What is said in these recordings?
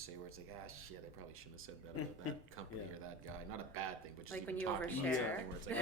say where it's like, shit, I probably shouldn't have said that about that company or that guy. Not a bad thing, but just like when you talking about overshare. something where it's like,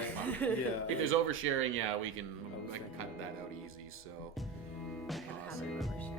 if there's oversharing, I can cut that out easy. So I have a habit of oversharing.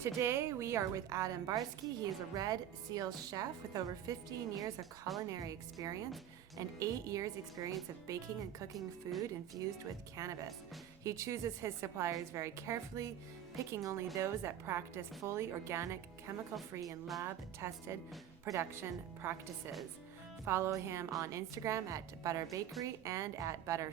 Today we are with Adam Barsky. He is a Red Seals chef with over 15 years of culinary experience and 8 years experience of baking and cooking food infused with cannabis. He chooses his suppliers very carefully, picking only those that practice fully organic, chemical-free, and lab-tested production practices. Follow him on Instagram at Butter Bakery and at Butter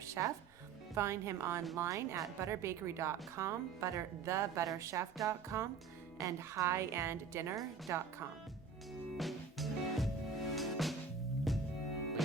Chef. Find him online at butterbakery.com, thebutterchef.com, and highanddinner.com.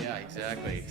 Yeah, exactly.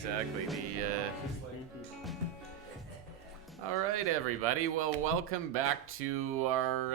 All right, everybody. Well, welcome back to our,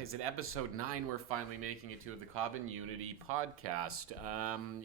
is it episode 9? We're finally making it to the Cobb and Unity podcast.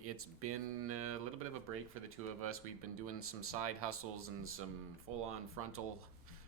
It's been a little bit of a break for the two of us. We've been doing some side hustles and some full-on frontal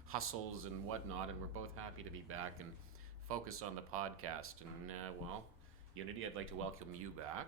hustles and whatnot, and we're both happy to be back and focus on the podcast. And, Unity, I'd like to welcome you back.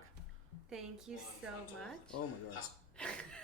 Thank you so much. Oh my gosh.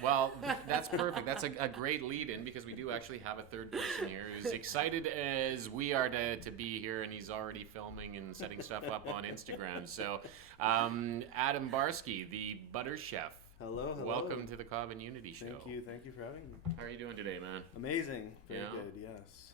Well, that's perfect. That's a great lead-in because we do actually have a third person here who's excited as we are to be here, and he's already filming and setting stuff up on Instagram. So, Adam Barsky, the Butter Chef. Hello. Welcome to the Cobb and Unity show. Thank you for having me. How are you doing today, man? Amazing. Very good, yes.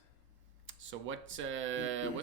So what's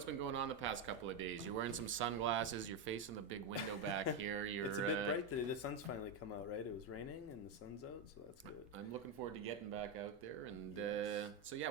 been going on the past couple of days? You're wearing some sunglasses. You're facing the big window back here. It's a bit bright today. The sun's finally come out, right? It was raining and the sun's out, so that's good. I'm looking forward to getting back out there. And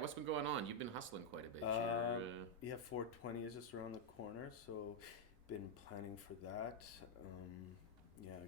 what's been going on? You've been hustling quite a bit. 420 is just around the corner, so been planning for that.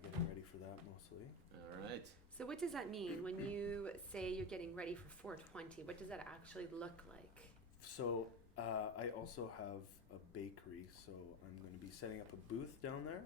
Getting ready for that mostly. All right. So what does that mean when you say you're getting ready for 420? What does that actually look like? So I also have a bakery, so I'm going to be setting up a booth down there.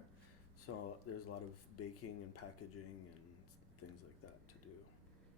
So there's a lot of baking and packaging and things like that to do.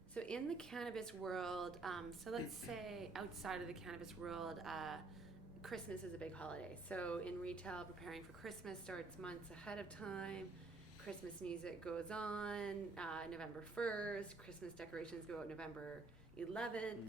So in the cannabis world, so let's say outside of the cannabis world, Christmas is a big holiday. So in retail, preparing for Christmas starts months ahead of time. Christmas music goes on November 1st. Christmas decorations go out November 11th.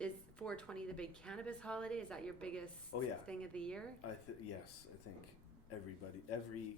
Is 420 the big cannabis holiday? Is that your biggest thing of the year? Yes, I think every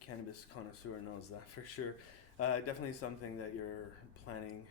cannabis connoisseur knows that for sure. Definitely something that you're planning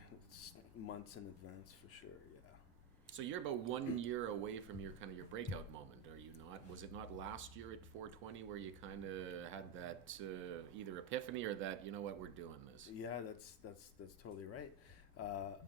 months in advance for sure, yeah. So you're about 1 year away from your breakout moment, are you not? Was it not last year at 420 where you kind of had that either epiphany or that, you know what, we're doing this? Yeah, that's totally right.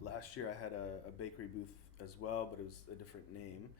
Last year I had a bakery booth as well, but it was a different name.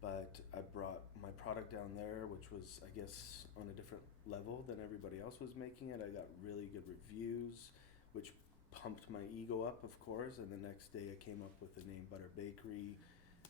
But I brought my product down there, which was, I guess, on a different level than everybody else was making it. I got really good reviews, which pumped my ego up, of course. And the next day I came up with the name Butter Bakery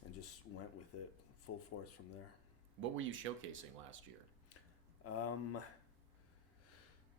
and just went with it full force from there. What were you showcasing last year?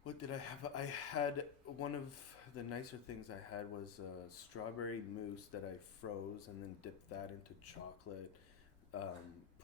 What did I have? I had one of the nicer things I had was a strawberry mousse that I froze and then dipped that into chocolate,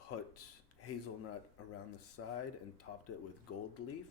put hazelnut around the side and topped it with gold leaf.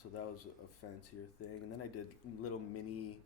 So that was a fancier thing. And then I did little mini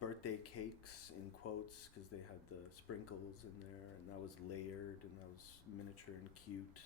birthday cakes in quotes because they had the sprinkles in there, and that was layered and that was miniature and cute.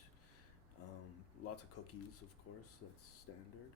Lots of cookies, of course, that's standard.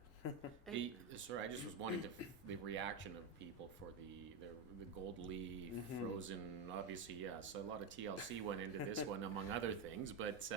Sorry, I just was wanting the reaction of people for the gold leaf, frozen, obviously, yes. A lot of TLC went into this one, among other things, but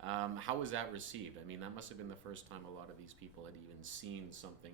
how was that received? I mean, that must have been the first time a lot of these people had even seen something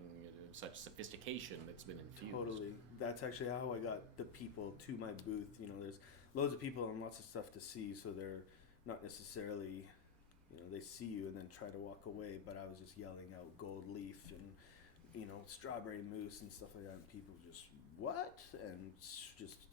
of such sophistication that's been infused. Totally. That's actually how I got the people to my booth. You know, there's loads of people and lots of stuff to see, so they're not necessarily... they see you and then try to walk away, but I was just yelling out gold leaf and, strawberry mousse and stuff like that, and people just, what? And just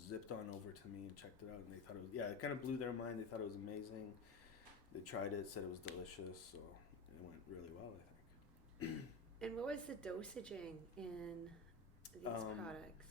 zipped on over to me and checked it out, and they thought it kind of blew their mind. They thought it was amazing. They tried it, said it was delicious, so it went really well, I think. And what was the dosaging in these products?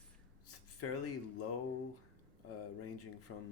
Fairly low ranging from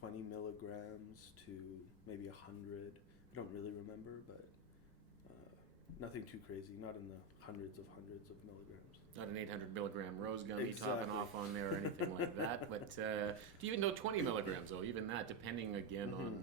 20 milligrams to maybe 100. I don't really remember, but nothing too crazy. Not in the hundreds of milligrams. Not an 800 milligram rose gummy Exactly. topping off on there or anything like that. But do you even know 20 milligrams though? Even that, depending again on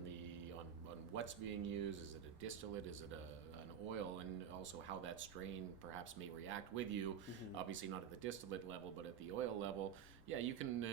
what's being used. Is it a distillate? Is it an oil? And also how that strain perhaps may react with you. Obviously not at the distillate level, but at the oil level. Yeah, you can.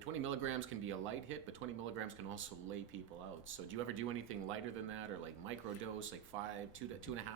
20 milligrams can be a light hit, but 20 milligrams can also lay people out. So do you ever do anything lighter than that, or like microdose, like 2.5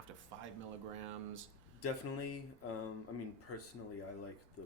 to 5 milligrams? Definitely. I mean, personally, I like the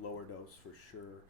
lower dose for sure.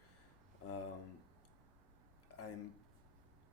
I'm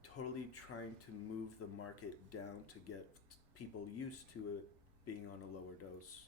totally trying to move the market down to get people used to it being on a lower dose.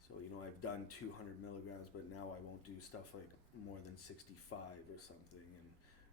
So, I've done 200 milligrams, but now I won't do stuff like more than 65 or something.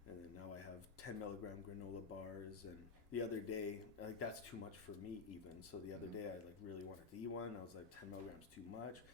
And then now I have 10 milligram granola bars. And the other day, that's too much for me even. So the other day I really wanted to eat one. I was like 10 milligrams too much.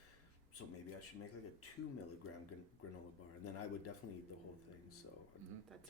So maybe I should make like a 2 milligram granola bar. And then I would definitely eat the whole thing. So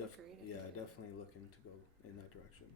That's a great idea. yeah, definitely looking to go in that direction.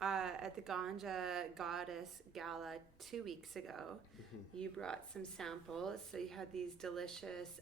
At the Ganja Goddess Gala 2 weeks ago, you brought some samples. So you had these delicious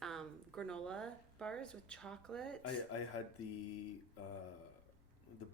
granola bars with chocolate. I had the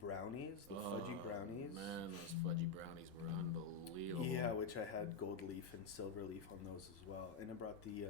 brownies, the fudgy brownies. Man, those fudgy brownies were unbelievable. Yeah, which I had gold leaf and silver leaf on those as well. And I brought the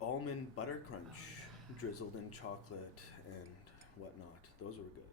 almond butter crunch drizzled in chocolate and whatnot. Those were good.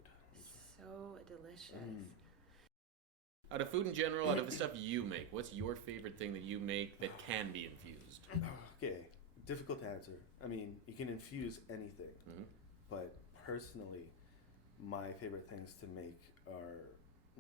So delicious. Out of food in general, out of the stuff you make, what's your favorite thing that you make that can be infused? Okay, difficult to answer. I mean, you can infuse anything, but personally, my favorite things to make are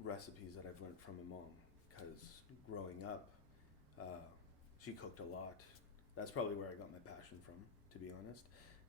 recipes that I've learned from my mom. Because growing up, she cooked a lot. That's probably where I got my passion from, to be honest.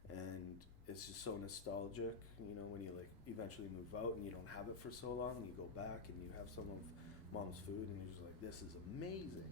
And it's just so nostalgic, when you eventually move out and you don't have it for so long, you go back and you have some of mom's food and you're just like, this is amazing.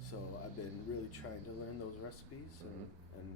So I've been really trying to learn those recipes and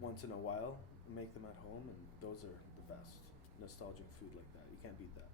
once in a while make them at home, and those are the best. Nostalgic food like that, you can't beat that.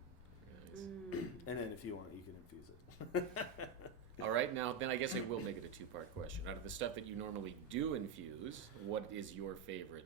Nice. And then if you want, you can infuse it. All right, now then I guess I will make it a two-part question. Out of the stuff that you normally do infuse, what is your favorite?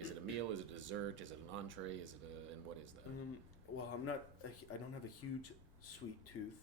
Is it a meal? Is it a dessert? Is it an entree? And what is that? Well, I don't have a huge sweet tooth,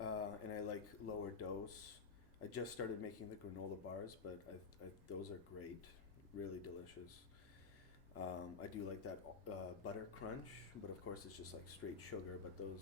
and I like lower dose. I just started making the granola bars, but those are great, really delicious. I do like that butter crunch, but of course it's just like straight sugar, but that's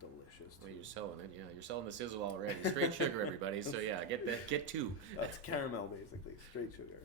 delicious. Well, you're selling it, yeah. You're selling the sizzle already. Straight sugar, everybody. So yeah, get two. That's caramel, basically, straight sugar.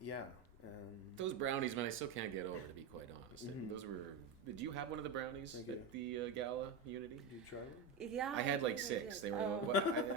Yeah. Those brownies, man, I still can't get over, to be quite honest. Those were. Did you have one of the brownies at the gala Unity? Did you try one? Yeah. I had like 6. They were.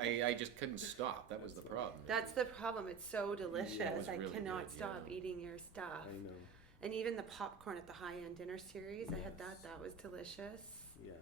I just couldn't stop. That was the problem. That's the problem. It's so delicious. Yeah, it was I really cannot good, stop eating your stuff. I know. And even the popcorn at the high-end dinner series, I had that. That was delicious. Yes.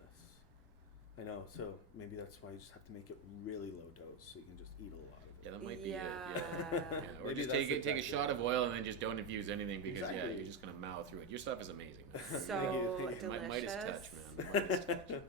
I know. So maybe that's why you just have to make it really low dose, so you can just eat a lot of it. Yeah, that might be it. Yeah. Yeah. Or Maybe just take that's a shot of oil and then just don't infuse anything because Exactly. you're just gonna mouth through it. Your stuff is amazing. So Thank you. delicious. My Midas touch, man. The Midas touch.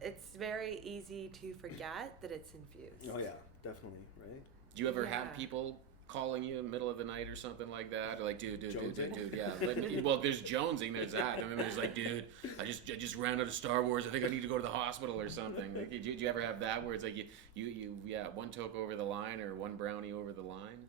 It's very easy to forget that it's infused. Oh yeah, definitely, right? Do you ever Yeah. have people calling you in the middle of the night or something like that? Or like, dude, Jonesing? yeah. Well, there's jonesing, there's that. And then there's like, dude, I just ran out of Star Wars. I think I need to go to the hospital or something. Like, do you ever have that where it's like you one toke over the line or one brownie over the line?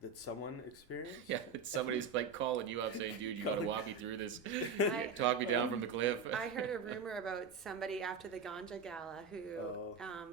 That someone experienced? Yeah, somebody's like calling you up saying, dude, you gotta walk me through this. I- Talk me down from the cliff. I heard a rumor about somebody after the Ganja Gala who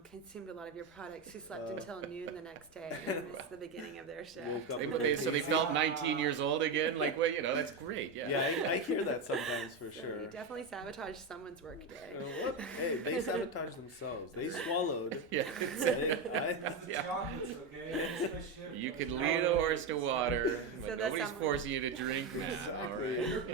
consumed a lot of your products who slept until noon the next day and missed the beginning of their shift. Woke up So they felt 19 years old again? Like, well, that's great, yeah. Yeah, I hear that sometimes for So sure. you definitely sabotaged someone's workday. What? Hey, they sabotage themselves. They swallowed. Yeah. It's chocolates, okay? It's my shit. You could lead a horse to water, but So that's nobody's someone- forcing you to drink, man. All right. Exactly.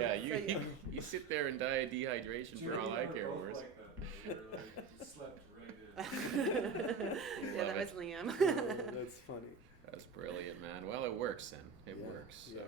Yeah, So you sit there and die of dehydration for all I care, worse. Like that. We were like, slept right in. Yeah, that was Love Liam. Oh, that's funny. That's brilliant, man. Well, it works then. It Yeah, works. yeah. So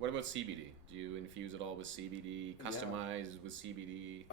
What about CBD? Do you infuse it all with CBD, customize with CBD?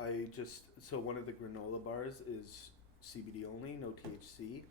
So one of the granola bars is CBD only, no THC.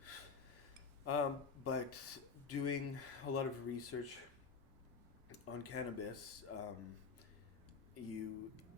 But doing a lot of research on cannabis,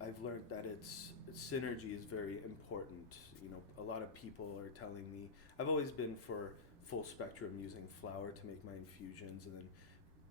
I've learned that its synergy is very important. You know, a lot of people are telling me, I've always been for full spectrum, using flower to make my infusions, and then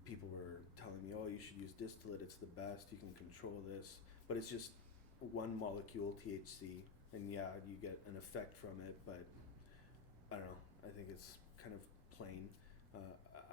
people were telling me, oh, you should use distillate, it's the best, you can control this, but it's just one molecule, THC, and yeah, you get an effect from it, but I don't know, I think it's kind of plain.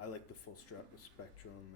I like the full spectrum,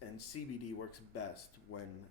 and CBD works best when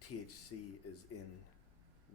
THC is in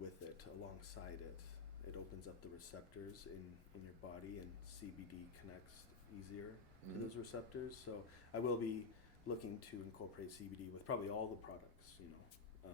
with it, alongside it. It opens up the receptors in your body, and CBD connects easier to those receptors. So I will be looking to incorporate CBD with probably all the products, you know.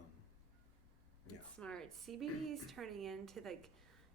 Yeah. That's smart. CBD is turning into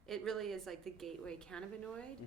it really is like the gateway cannabinoid.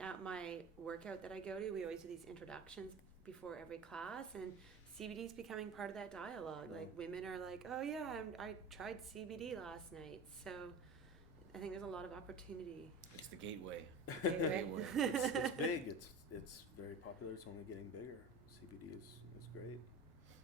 At my workout that I go to, we always do these introductions before every class, and CBD is becoming part of that dialogue. Like women are like, oh yeah, I tried CBD last night. So I think there's a lot of opportunity. It's the gateway. It's big. It's very popular. It's only getting bigger. CBD is great.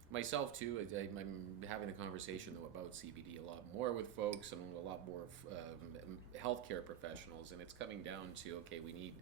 Myself too. I'm having a conversation though about CBD a lot more with folks and a lot more healthcare professionals, and it's coming down to, okay, we need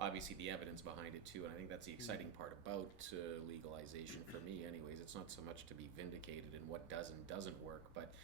obviously the evidence behind it too, and I think that's the exciting part about legalization for me anyways. It's not so much to be vindicated in what does and doesn't work, but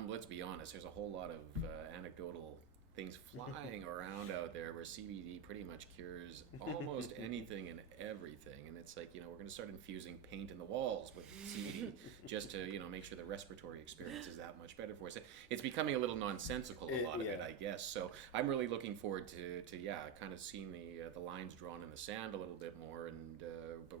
let's be honest, there's a whole lot of anecdotal things flying around out there where CBD pretty much cures almost anything and everything, and it's like, you know, we're going to start infusing paint in the walls with CBD just to, you know, make sure the respiratory experience is that much better for us. It's becoming a little nonsensical, a lot of it, I guess. So I'm really looking forward to kind of seeing the lines drawn in the sand a little bit more, and but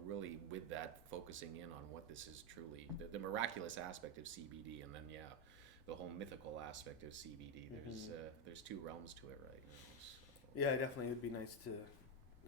really with that focusing in on what this is truly, the miraculous aspect of CBD, and then the whole mythical aspect of CBD. There's two realms to it right now. So. Yeah, definitely. It'd be nice to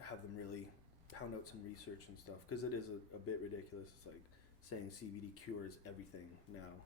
have them really pound out some research and stuff, because it is a bit ridiculous. It's like saying CBD cures everything now.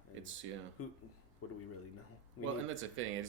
What do we really know? And that's the thing.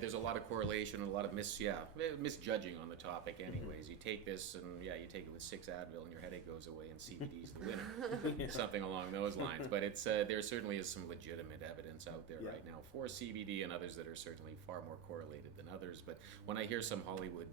There's a lot of correlation and a lot of misjudging on the topic anyways. You take this and you take it with 6 Advil and your headache goes away and CBD's the winner. Something along those lines. But it's there certainly is some legitimate evidence out there right now for CBD, and others that are certainly far more correlated than others. But when I hear some Hollywood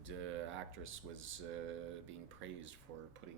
actress was being praised for putting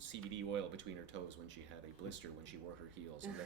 CBD oil between her toes when she had a blister when she wore her heels, and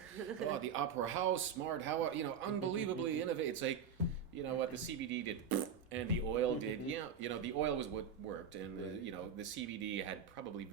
the opera, how smart, how unbelievably innovative. It's like, you know what, the CBD did and the oil did, the oil was what worked, and the CBD had probably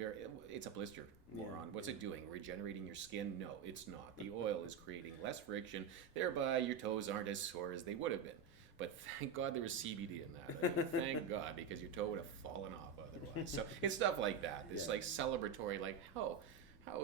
it's a blister, moron. What's it doing? Regenerating your skin? No, it's not. The oil is creating less friction, thereby your toes aren't as sore as they would have been. But thank God there was CBD in that. Thank God, because your toe would have fallen off otherwise. So it's stuff like that. It's like celebratory, like how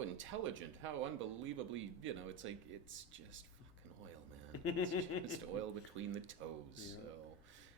intelligent, how unbelievably, it's like, it's just fucking oil, man. It's just oil between the toes. So.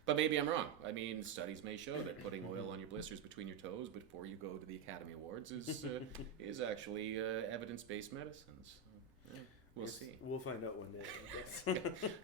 But maybe I'm wrong. I mean, studies may show that putting oil on your blisters between your toes before you go to the Academy Awards is actually evidence-based medicine. So, we'll see. We'll find out one day, I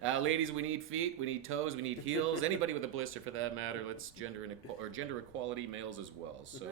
guess. Ladies, we need feet, we need toes, we need heels. Anybody with a blister, for that matter. Let's gender equality, males as well. So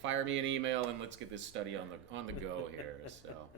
fire me an email and let's get this study on the go here. So,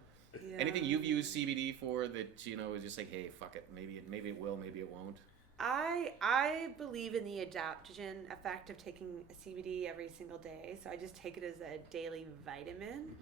anything you've used CBD for that is just like, hey, fuck it, maybe it will, maybe it won't. I believe in the adaptogen effect of taking a CBD every single day, so I just take it as a daily vitamin.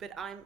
But I'm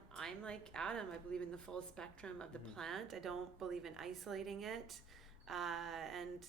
like Adam. I believe in the full spectrum of the plant. I don't believe in isolating it, and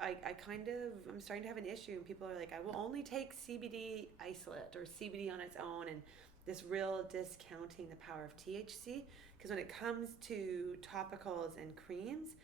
I'm starting to have an issue. And people are like, I will only take CBD isolate or CBD on its own, and this real discounting the power of THC. Because when it comes to topicals and creams,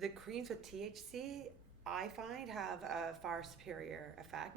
the creams with THC, I find, have a far superior effect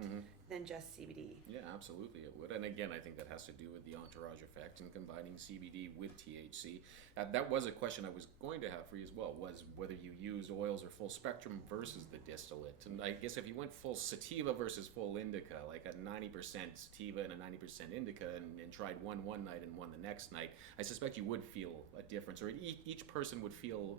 than just CBD. Yeah, absolutely it would. And again, I think that has to do with the entourage effect and combining CBD with THC. That was a question I was going to have for you as well, was whether you used oils or full spectrum versus the distillate. And I guess if you went full sativa versus full indica, like a 90% sativa and a 90% indica, and tried one night and one the next night, I suspect you would feel a difference, or each person would feel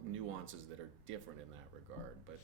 nuances that are different in that regard. But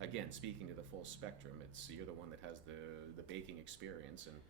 again, speaking to the full spectrum, you're the one that has the baking experience, and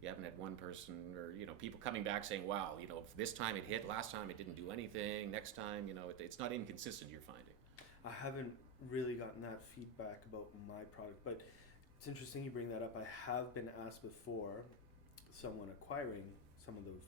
you haven't had one person or people coming back saying, wow, this time it hit, last time it didn't do anything, next time it's not inconsistent, you're finding. I haven't really gotten that feedback about my product, but it's interesting you bring that up. I have been asked before, someone acquiring some of the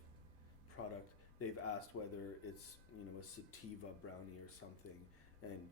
product, they've asked whether it's a sativa brownie or something, and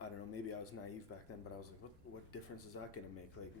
I don't know, maybe I was naive back then, but I was like, what difference is that going to make? Like,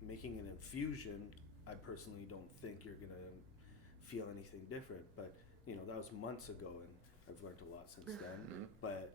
making an infusion, I personally don't think you're going to feel anything different. But, that was months ago, and I've learned a lot since then. But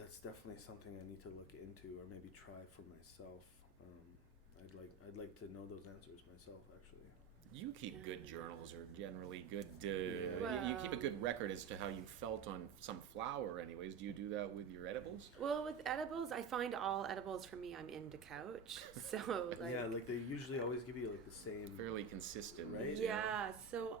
that's definitely something I need to look into, or maybe try for myself. I'd like to know those answers myself, actually. You keep good journals, or generally good. You keep a good record as to how you felt on some flower. Anyways, do you do that with your edibles? Well, with edibles, I find all edibles for me, I'm into couch. So like yeah, like they usually always give you like the same. Fairly consistent, right? Yeah. So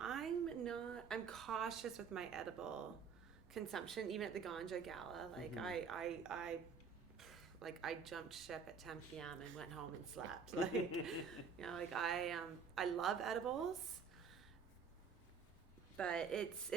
I'm cautious with my edible consumption, even at the Ganja Gala. Like I jumped ship at 10 p.m. and went home and slept. Like, I love edibles, but it's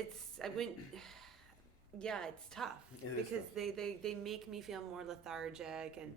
tough because they make me feel more lethargic and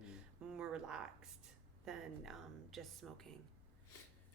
more relaxed than just smoking.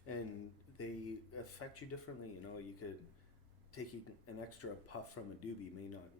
And they affect you differently. You could taking an extra puff from a doobie may not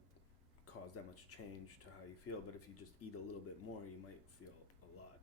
cause that much change to how you feel, but if you just eat a little bit more, you might feel a lot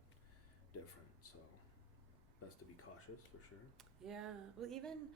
different. So best to be cautious for sure. Yeah. Well, even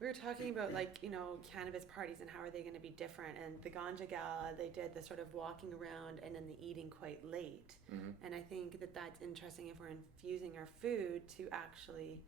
we were talking about cannabis parties and how are they going to be different, and the Ganja Gala, they did the sort of walking around and then the eating quite late. And I think that's interesting if we're infusing our food to actually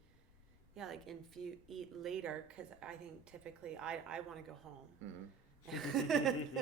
eat later, because I think typically I want to go home.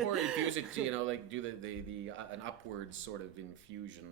Or infuse it, do the an upward sort of infusion,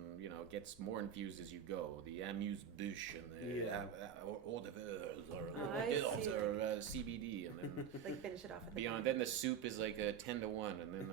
gets more infused as you go. The amuse-bouche and the hors d'oeuvres or CBD, and then like finish it off with beyond. Then the soup is like a 10-1, and then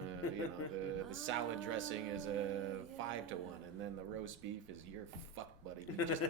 the salad dressing is a 5-1, and then the roast beef is you're fucked, buddy. You just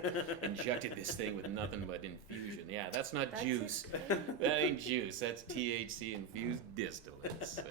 injected this thing with nothing but infusion. Yeah, that's not juice. That ain't juice. That's THC infused distillate. So,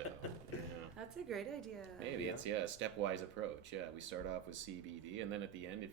that's a great idea. Maybe it's a stepwise approach. Yeah, we start off with CBD, and then at the end,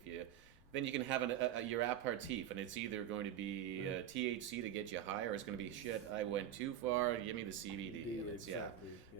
then you can have your aperitif, and it's either going to be THC to get you high, or it's going to be shit. I went too far. Give me the CBD. And it's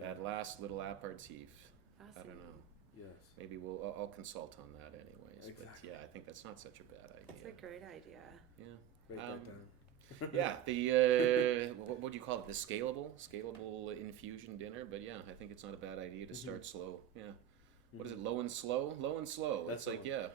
that last little aperitif. I don't know. Yes. Maybe I'll consult on that anyways. Exactly. But I think that's not such a bad idea. It's a great idea. Yeah. Write that down. The what do you call it? The scalable infusion dinner. But I think it's not a bad idea to start slow. Yeah. What is it? Low and slow. That's like the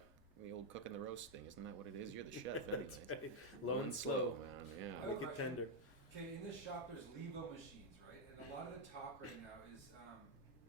old cook and the roast thing. Isn't that what it is? You're the chef, anyway. Right. Low and slow, man. Yeah. Make it tender. Okay, in this shop there's Levo machines, right? And a lot of the talk right now is,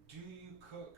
do you cook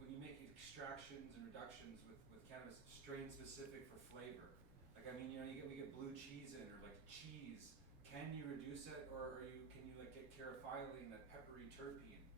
when you make extractions and reductions with cannabis strain specific for flavor? Like, we get blue cheese in, or like cheese. Can you reduce it, or can you get caryophyllene, that peppery terpene?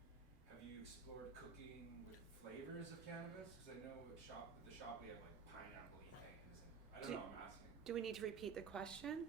Have you explored cooking with flavors of cannabis? Because I know at the shop we have like pineapple-y things. I don't know. I'm asking. Do we need to repeat the question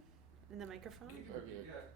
in the microphone?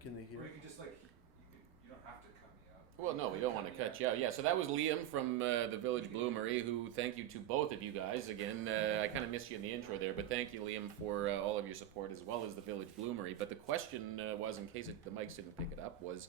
Can they hear? Or you can just you don't have to cut me out. Well, no, we don't want to cut you out. Yeah, so that was Liam from the Village Bloomery, who thank you to both of you guys. Again, I kind of missed you in the intro there, but thank you, Liam, for all of your support, as well as the Village Bloomery. But the question was, in case the mics didn't pick it up, was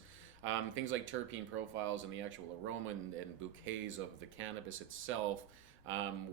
things like terpene profiles and the actual aroma and bouquets of the cannabis itself.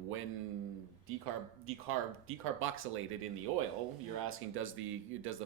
When decarboxylated in the oil, you're asking, does the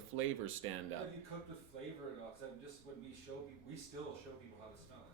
flavor stand up? Have you cooked with flavor at all? Because when we show people, we still show people how to smell it,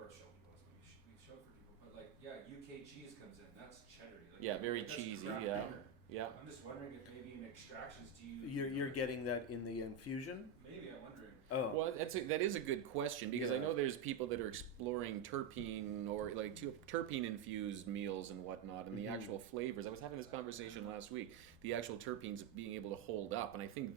or show people. We show it for people. But UK cheese comes in. That's cheddar. Very cheesy. Yeah. Yeah. I'm just wondering if maybe in extractions, do you... You're getting that in the infusion? Maybe, I'm wondering. Oh. Well, that is a good question because I Yeah. know there's people that are exploring terpene or like terpene infused meals and whatnot, and the actual flavors. I was having this conversation last week. The actual terpenes being able to hold up, and I think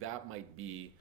that might be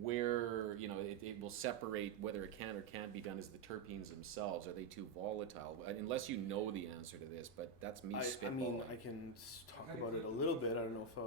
where it will separate whether it can or can't be done is the terpenes themselves. Are they too volatile? Unless you know the answer to this, but that's me spitballing. I mean, I can talk about it a little bit. I don't know if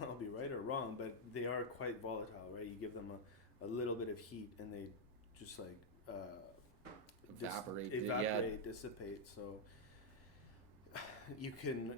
I'll be right or wrong, but they are quite volatile, right? You give them a little bit of heat and they just like Evaporate, dissipate. So you can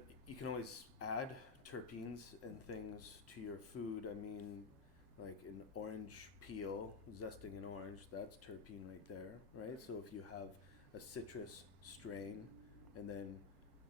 always add terpenes and things to your food. I mean, like an orange peel, zesting an orange, that's terpene right there, right? So if you have a citrus strain and then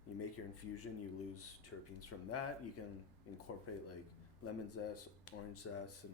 you make your infusion, you lose terpenes from that. You can incorporate like lemon zest, orange zest, and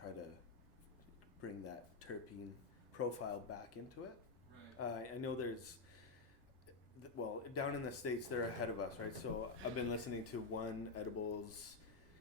try to bring that terpene profile back into it. Right. I know down in the States, they're ahead of us, right? So I've been listening to One Edibles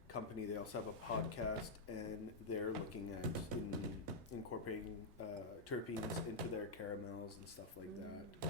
company. They also have a podcast, and they're looking at incorporating terpenes into their caramels and stuff like that.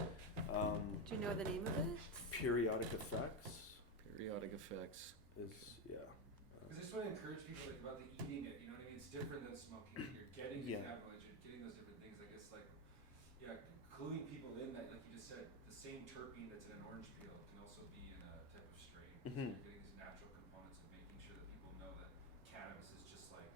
Do you know the name of it? Periodic Effects Periodic effects. is Because I just want to encourage people like about the eating it. You know what I mean? It's different than smoking. You're getting the cannabinoids. You're getting those different things. I guess like cluing people in that, like you just said, the same terpene that's in an orange peel can also be in a type of strain. So you're getting these natural components of making sure that people know that cannabis is just like,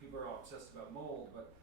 people are all obsessed about mold, but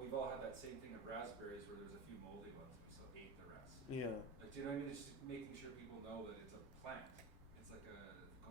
we've all had that same thing in raspberries where there's a few moldy ones, we still ate the rest. yeah. Like, do you know what I mean? Just making sure people know that it's a plant. It's like going to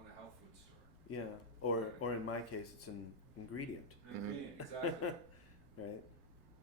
a health food store. Yeah, or in my case, it's an ingredient, An ingredient, exactly. right?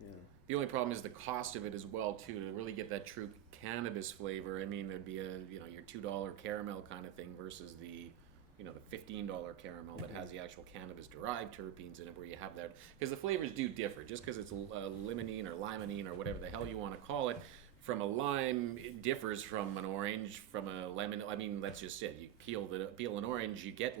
Yeah. The only problem is the cost of it as well too. To really get that true cannabis flavor, I mean, there'd be your $2 caramel kind of thing versus the the $15 caramel that has the actual cannabis-derived terpenes in it, where you have that, because the flavors do differ. Just because it's limonene or limonene or whatever the hell you want to call it, from a lime, it differs from an orange, from a lemon. I mean, that's just it. You peel an orange, you get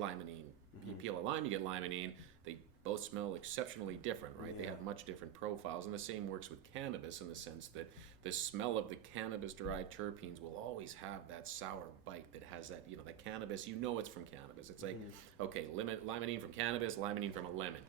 limonene. You peel a lime, you get limonene. They both smell exceptionally different, right? Yeah. They have much different profiles, and the same works with cannabis in the sense that the smell of the cannabis-derived terpenes will always have that sour bite that has that, that cannabis. It's from cannabis. It's like, okay, limonene from cannabis, limonene from a lemon.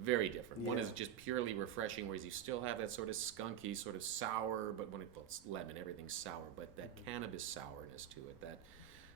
Very different. One is just purely refreshing, whereas you still have that sort of skunky, sort of sour, but it's lemon, everything's sour, but that cannabis sourness to it.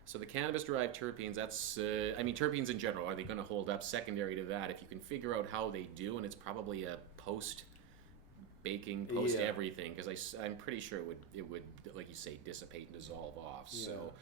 So the cannabis-derived terpenes, that's, terpenes in general, are they going to hold up? Secondary to that, if you can figure out how they do, and it's probably a post-baking, post-everything, because I'm pretty sure it would, like you say, dissipate and dissolve off. Yeah. So,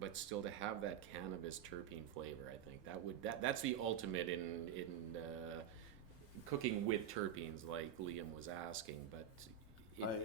but still to have that cannabis terpene flavor, I think that's the ultimate in cooking with terpenes, like Liam was asking, but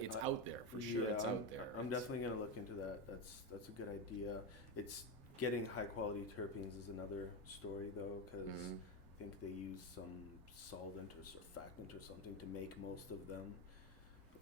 it's out there for sure. Yeah, it's out there. I'm definitely gonna look into that. That's a good idea. It's getting high quality terpenes is another story though, because I think they use some solvent or surfactant or something to make most of them.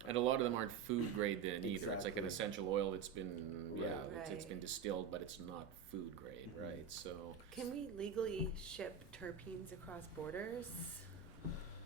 And a lot of them aren't food grade then either. It's like an Exactly. essential oil that's been it's Right. been distilled, but it's not food grade, right? So Can we legally ship terpenes across borders?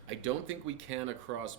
I don't think we can across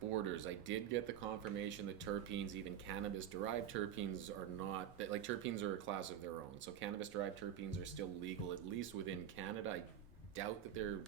borders. I did get the confirmation that terpenes, even cannabis-derived terpenes, are not, that like terpenes are a class of their own. So cannabis-derived terpenes are still legal, at least within Canada. I doubt that they're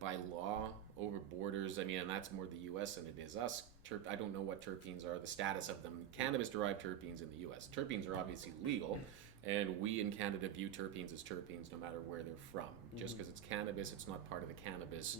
by law over borders. I mean, and that's more the U.S. than it is us. I don't know what terpenes are, the status of them. Cannabis-derived terpenes in the U.S. Terpenes are obviously legal, and we in Canada view terpenes as terpenes no matter where they're from. Just because it's cannabis, it's not part of the cannabis.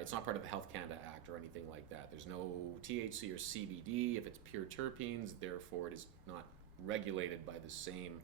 It's not part of the Health Canada Act or anything like that. There's no THC or CBD. If it's pure terpenes, therefore it is not regulated by the same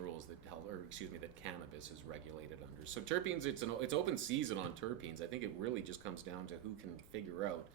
rules that that cannabis is regulated under. So terpenes, it's open season on terpenes. I think it really just comes down to who can figure out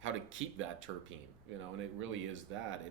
how to keep that terpene, and it really is that.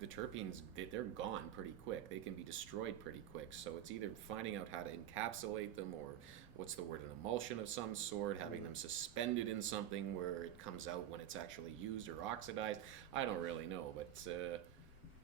The terpenes, they're gone pretty quick. They can be destroyed pretty quick. So it's either finding out how to encapsulate them, or what's the word, an emulsion of some sort, having them suspended in something where it comes out when it's actually used or oxidized. I don't really know, but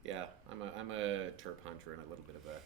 Yeah, I'm a terp hunter and a little bit of a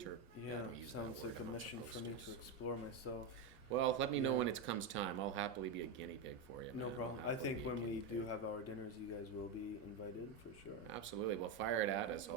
terp. Yeah, I don't use that sounds word, like I'm a not mission for supposed me to. to explore myself. Well, let me know Yeah. when it comes time. I'll happily be a guinea pig for you. No man. I'll problem. I happily think be a when we guinea do pig. have our dinners, you guys will be invited for sure. Absolutely. Well, fire it at us.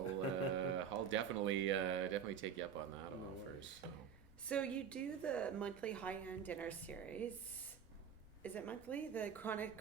I'll definitely take you up on that No offer. worries. So. So you do the monthly high-end dinner series. Is it monthly? The Chronica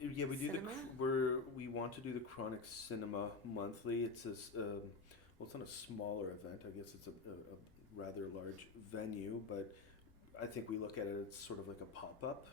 Yeah, we do Cinema? we want to do the Chronic Cinema monthly. It's well, it's not a smaller event. I guess it's a rather large venue, but I think we look at it as sort of like a pop-up,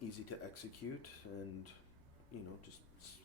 easy to execute, and just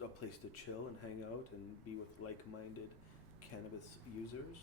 a place to chill and hang out and be with like-minded cannabis users.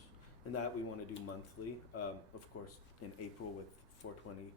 And that we want to do monthly. Of course, in April with 420,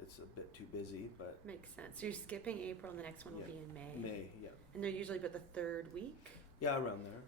it's a bit too busy, but Makes sense. So you're skipping April and the next one will Yeah. be in May. May, yeah. And they're usually about the third week? Yeah, around there.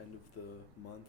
End of the month,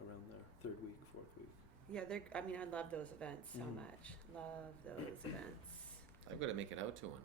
around there. Third week, fourth week. Yeah, I mean, I love those events so Mhm. much. Love those events. I've got to make it out to one.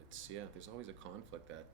There's always a conflict that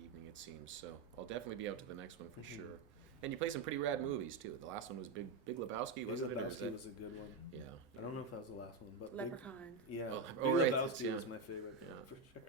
evening, it seems. So I'll definitely be out to the next one for Mhm. sure. And you play some pretty rad movies too. The last one was Big Lebowski, wasn't it? Or was Lebowski that? was a good one. Yeah. I don't know if that was the last one, but Leprechaun. yeah, Oh, Big oh, right, Lebowski yeah. was my favorite Yeah. for sure.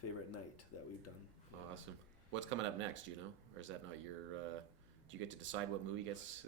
Favorite night that we've done. Awesome. What's coming up next? Do you know, or is that not your? Do you get to decide what movie gets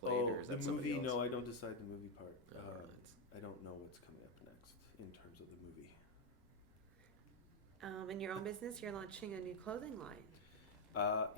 played, or is that the somebody movie? else? No, I don't decide the movie part. Oh, right. I don't know what's coming up next in terms of the movie. In your own business, you're launching a new clothing line.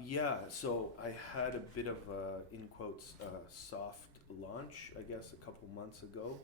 Yeah, so I had a bit of a, in quotes, soft launch, I guess, a couple months ago.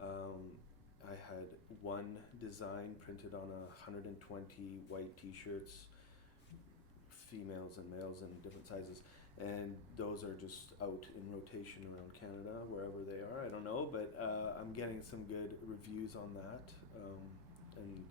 I had one design printed on 120 white t-shirts, females and males in different sizes, and those are just out in rotation around Canada, wherever they are, I don't know, but I'm getting some good reviews on that, and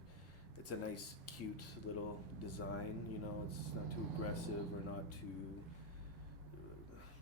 it's a nice, cute little design. It's not too aggressive or not too.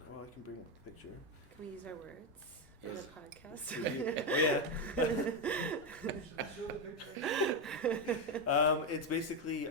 Well, I can bring up a picture. Can we use our words for Yes. the podcast? Oh yeah. Show the picture. It's basically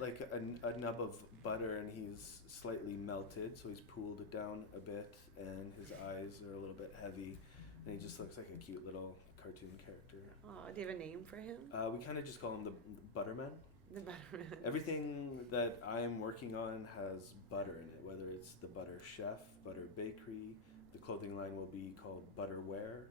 like a nub of butter, and he's slightly melted, so he's pooled it down a bit, and his eyes are a little bit heavy, and he just looks like a cute little cartoon character. Oh, do you have a name for him? We kind of just call him the Butterman. The Butterman. Everything that I'm working on has butter in it, whether it's the Butter Chef, Butter Bakery. The clothing line will be called Butterwear,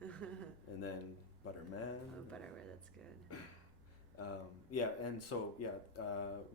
and then Butterman. Oh, Butterwear, that's good.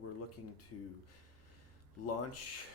We're looking to launch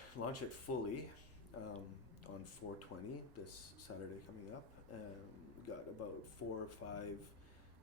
it fully on 420 this Saturday coming up. We got about 4 or 5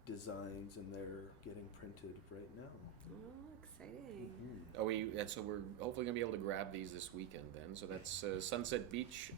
designs, and they're getting printed right now. Oh, exciting. Mm-hmm. So we're hopefully gonna be able to grab these this weekend then. So that's Sunset Beach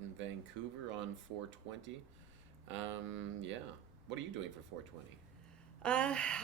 in Vancouver on 420. Yeah. What are you doing for 420?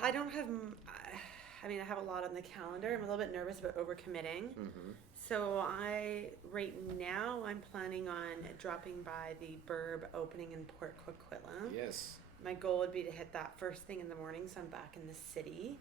I don't have. I mean, I have a lot on the calendar. I'm a little bit nervous about overcommitting. Mm-hmm. So right now I'm planning on dropping by the Burb opening in Port Coquitlam. Yes. My goal would be to hit that first thing in the morning, so I'm back in the city.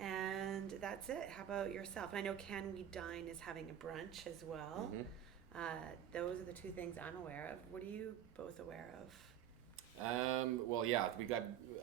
And that's it. How about yourself? And I know Can We Dine is having a brunch as well. Mm-hmm. Those are the 2 things I'm aware of. What are you both aware of? Well, yeah,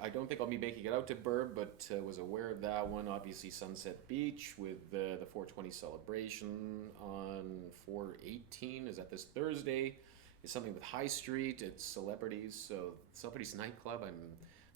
I don't think I'll be making it out to Burb, but was aware of that one. Obviously, Sunset Beach with the 420 celebration on 418. Is that this Thursday? Is something with High Street. It's celebrities. So Celebrities Nightclub. I'm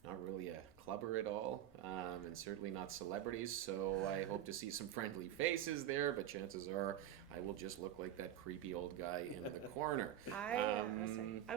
not really a clubber at all, and certainly not celebrities. So I hope to see some friendly faces there. But chances are I will just look like that creepy old guy in the corner. I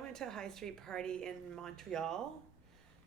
went to a high street party in Montreal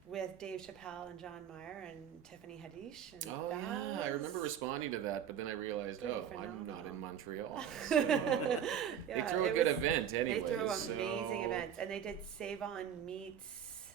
with Dave Chappelle and John Mayer and Tiffany Haddish. And Oh yeah, I remember responding to that, but then I realized, pretty I'm not in phenomenal. Montreal. So they Yeah, threw a it good was- event anyway. They threw so- amazing events, and they did Save On Meats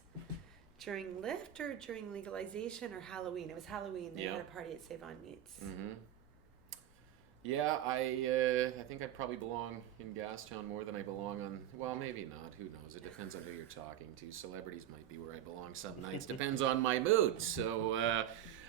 during Lift or during legalization or Halloween. It was Halloween. They Yeah. had a party at Save On Meats. Mm-hmm. Yeah, I think I probably belong in Gastown more than I belong on. Well, maybe not. Who knows? It depends on who you're talking to. Celebrities might be where I belong some nights. Depends on my mood. So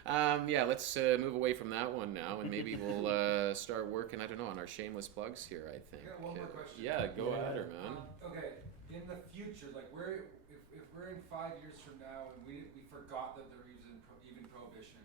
Yeah, let's move away from that one now, and maybe we'll start working. I don't know, on our shameless plugs here. I think. I got one more question. Yeah, go at her, man. Okay, in the future, like if we're in 5 years from now and we forgot that there was even prohibition,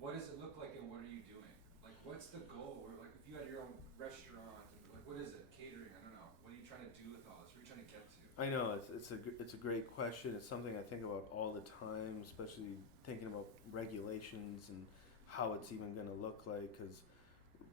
what does it look like and what are you doing? Like, what's the goal? Or like, if you had your own restaurant, like, what is it? Catering? I don't know. What are you trying to do with all this? What are you trying to get to? I know it's a great question. It's something I think about all the time, especially thinking about regulations and how it's even going to look like. Because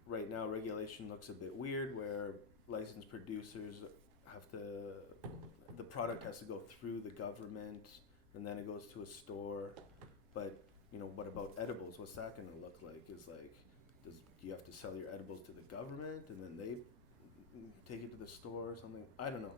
right now, regulation looks a bit weird, where licensed producers have to, the product has to go through the government, and then it goes to a store. But what about edibles? What's that going to look like? Is like, do you have to sell your edibles to the government, and then they take it to the store or something? I don't know.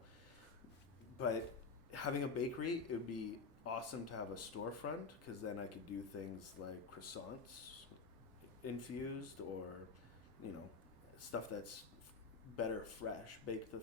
But having a bakery, it would be awesome to have a storefront, because then I could do things like croissants infused, or stuff that's better fresh, baked the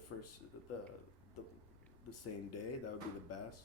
same day. That would be the best.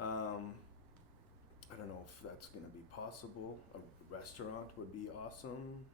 I don't know if that's going to be possible. A restaurant would be awesome.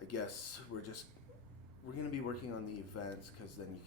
I guess we're going to be working on the events, because then you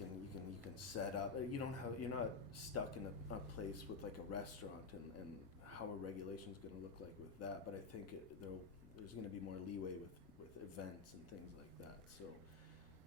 can set up. You're not stuck in a place with like a restaurant, and how a regulation is going to look like with that. But I think there's going to be more leeway with events and things like that. So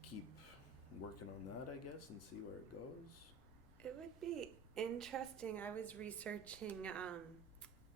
keep working on that, I guess, and see where it goes. It would be interesting. I was researching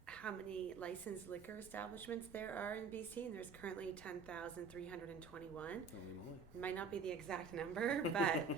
how many licensed liquor establishments there are in BC, and there's currently 10,321. Holy moly. It might not be the exact number, but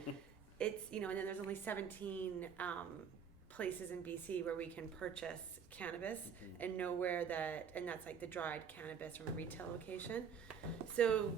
it's, and then there's only 17 places in BC where we can purchase cannabis, and nowhere and that's like the dried cannabis from a retail location. So,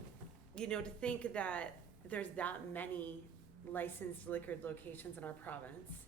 to think that there's that many licensed liquor locations in our province,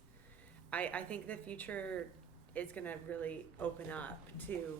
I think the future is going to really open up to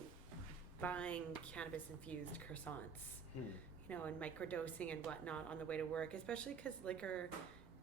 buying cannabis-infused croissants, and microdosing and whatnot on the way to work, especially because liquor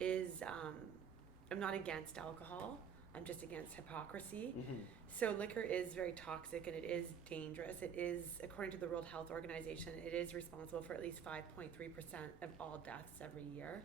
is, I'm not against alcohol, I'm just against hypocrisy. So liquor is very toxic, and it is dangerous. It is, according to the World Health Organization, it is responsible for at least 5.3% of all deaths every year.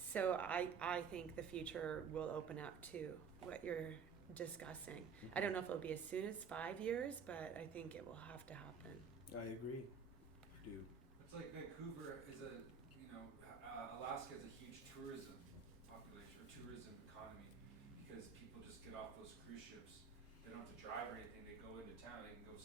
So I think the future will open up to what you're discussing. I don't know if it'll be as soon as 5 years, but I think it will have to happen. I agree. I do. It's like Vancouver is Alaska is a huge tourism population or tourism economy, because people just get off those cruise ships. They don't have to drive or anything. They go into town. They can go,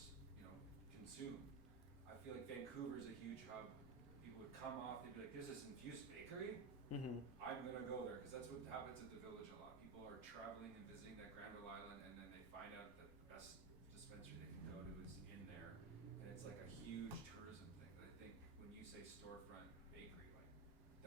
consume. I feel like Vancouver is a huge hub. People would come off. They'd be like, "There's this infused bakery. I'm gonna go there," because that's what happens at the village a lot. People are traveling and visiting that Granville Island, and then they find out that the best dispensary they can go to is in there, and it's like a huge tourism thing. That I think when you say storefront bakery, like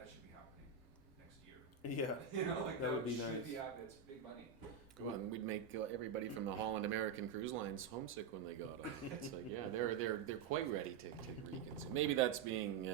that should be happening next year. Yeah, that would be should nice. be happening. It's big money. Well, and we'd make everybody from the Holland American Cruise Lines homesick when they got on. It's like, yeah, they're quite ready to reconsume. Maybe that's being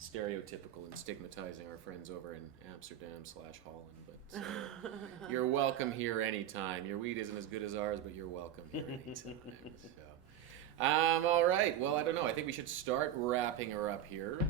stereotypical and stigmatizing our friends over in Amsterdam/Holland, but you're welcome here anytime. Your weed isn't as good as ours, but you're welcome here anytime. So, all right. Well, I don't know. I think we should start wrapping her up here.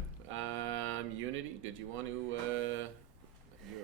Unity, did you want to?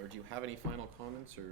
Or do you have any final comments? Or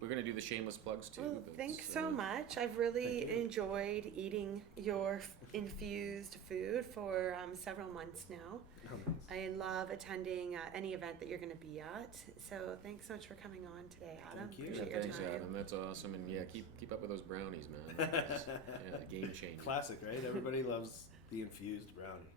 we're going to do the shameless plugs too. Well, thanks so much. I've really enjoyed eating your infused food for several months now. Oh, nice. I love attending any event that you're going to be at. So thanks so much for coming on today, Adam. Thank you. Appreciate Yeah, your thanks, time. Adam. That's awesome. And yeah, keep up with those brownies, man. Yeah, game changer. Classic, right? Everybody loves the infused brownie.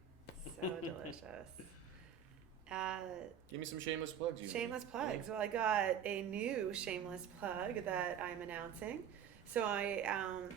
So delicious. Give me some shameless plugs. Unity. Shameless plugs. Well, I got a new shameless plug that I'm announcing. So I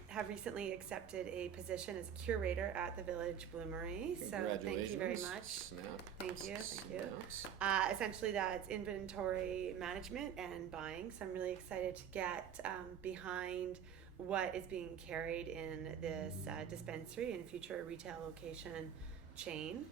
have recently accepted a position as curator at the Village Bloomery. So thank you very much. Snap. Thank you. Snaps. Essentially, that's inventory management and buying. So I'm really excited to get behind what is being carried in this dispensary and future retail location chain.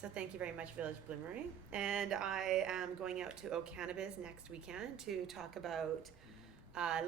So thank you very much, Village Bloomery. And I am going out to O'Cannabis next weekend to talk about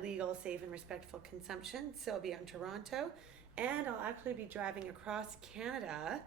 legal, safe, and respectful consumption. So I'll be on Toronto. And I'll actually be driving across Canada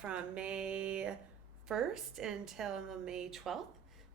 from May 1st until May 12th,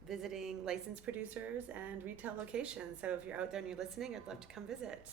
visiting licensed producers and retail locations. So if you're out there and you're listening, I'd love to come visit.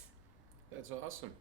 That's awesome.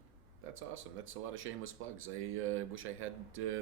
That's awesome. That's a lot of shameless plugs. I wish I had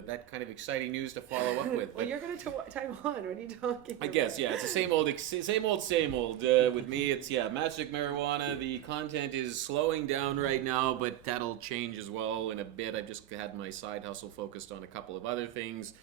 that kind of exciting news to follow up with. Well, you're going to Taiwan. What are you talking about? I guess, yeah. It's the same old. With me, it's, Matchstick Marijuana. The content is slowing down right now, but that'll change as well in a bit. I've just had my side hustle focused on a couple of other things.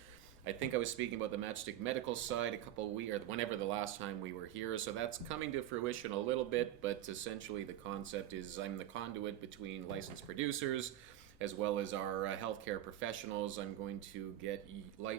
I think I was speaking about the Matchstick medical side a couple of weeks, or whenever the last time we were here. So that's coming to fruition a little bit, but essentially the concept is I'm the conduit between licensed producers as well as our healthcare professionals. I'm going to get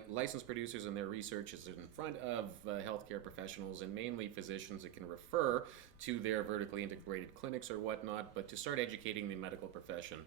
licensed producers and their researchers in front of healthcare professionals and mainly physicians that can refer to their vertically integrated clinics or whatnot, but to start educating the medical profession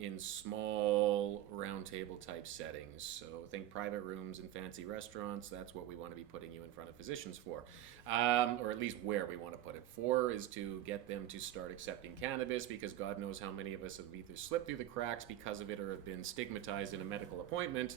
in small roundtable type settings. So think private rooms and fancy restaurants. That's what we want to be putting you in front of physicians for, or at least where we want to put it for is to get them to start accepting cannabis, because God knows how many of us have either slipped through the cracks because of it or have been stigmatized in a medical appointment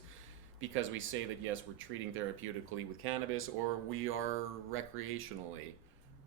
because we say that yes, we're treating therapeutically with cannabis or we are recreationally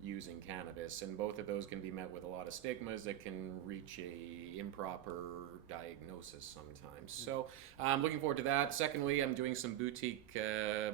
using cannabis, and both of those can be met with a lot of stigmas that can reach a improper diagnosis sometimes. So I'm looking forward to that. Secondly, I'm doing some boutique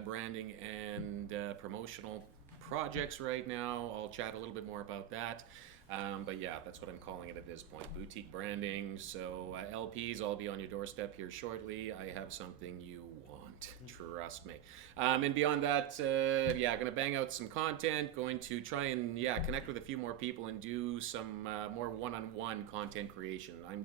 branding and promotional projects right now. I'll chat a little bit more about that. But yeah, that's what I'm calling it at this point, boutique branding. So LPs, I'll be on your doorstep here shortly. I have something you want, trust me. And beyond that, going to bang out some content, going to try and connect with a few more people and do some more one-on-one content creation. I'm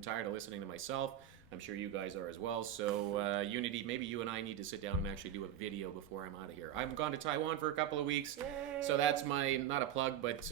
tired of listening to myself. I'm sure you guys are as well. So Unity, maybe you and I need to sit down and actually do a video before I'm out of here. I've gone to Taiwan for a couple of weeks. Yay. So that's my, not a plug, but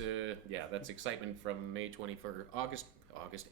that's excitement from May 21st,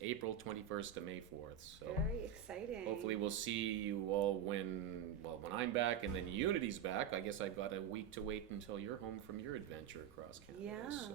April 21st to May 4th. So very exciting. hopefully we'll see you all when I'm back, and then Unity's back. I guess I've got a week to wait until you're home from your adventure across Canada. Yeah. So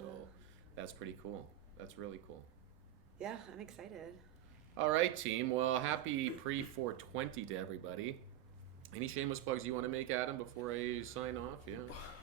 that's pretty cool. That's really cool. Yeah, I'm excited. All right, team. Well, happy pre-420 to everybody. Any shameless plugs you want to make, Adam, before I sign off? Yeah.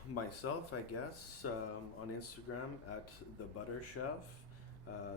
Myself, I guess, on Instagram at the Butter Chef,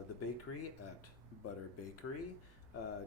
the bakery at Butter Bakery.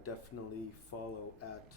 Definitely follow at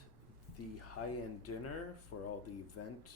the High End Dinner for all the event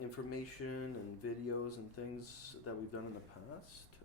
information and videos and things that we've done in the past.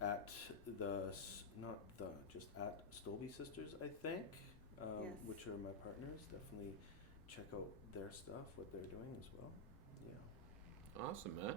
At just at Stolby Sisters, I think, Yes. which are my partners. Definitely check out their stuff, what they're doing as well. Yeah. Awesome, man.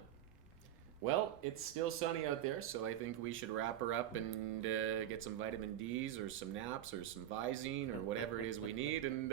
Well, it's still sunny out there, so I think we should wrap her up and get some vitamin D's or some naps or some Visine or whatever it is we need, and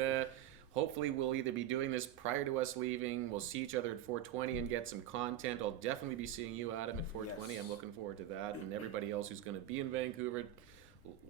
hopefully we'll either be doing this prior to us leaving, we'll see each other at 420 and get some content. I'll definitely be seeing you, Adam, at 420. Yes. I'm looking forward to that, and everybody else who's going to be in Vancouver.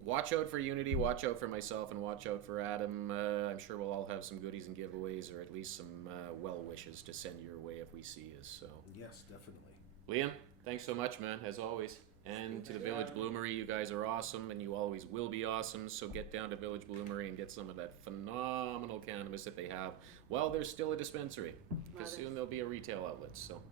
Watch out for Unity, watch out for myself, and watch out for Adam. I'm sure we'll all have some goodies and giveaways, or at least some well wishes to send your way if we see you. So, Yes, definitely. Liam, thanks so much, man, as always. And to the Village Bloomery, you guys are awesome, and you always will be awesome. So get down to Village Bloomery and get some of that phenomenal cannabis that they have while there's still a dispensary, because soon there'll be a retail outlet. So,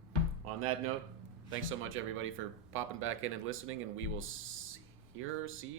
on that note, thanks so much, everybody, for popping back in and listening, and we will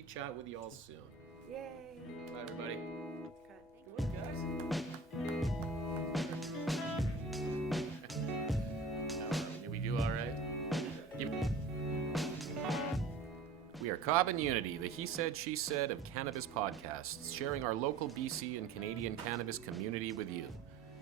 chat with you all soon. Yay. Bye, everybody. Good. Did we do all right? We are Cobb and Unity, the he said, she said of cannabis podcasts, sharing our local BC and Canadian cannabis community with you.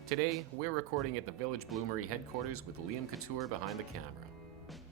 Today, we're recording at the Village Bloomery headquarters with Liam Couture behind the camera.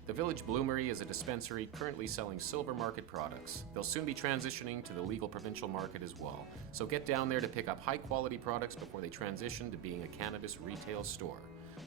The Village Bloomery is a dispensary currently selling silver market products. They'll soon be transitioning to the legal provincial market as well. So get down there to pick up high quality products before they transition to being a cannabis retail store.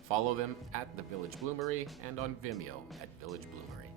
Follow them at the Village Bloomery and on Vimeo at Village Bloomery.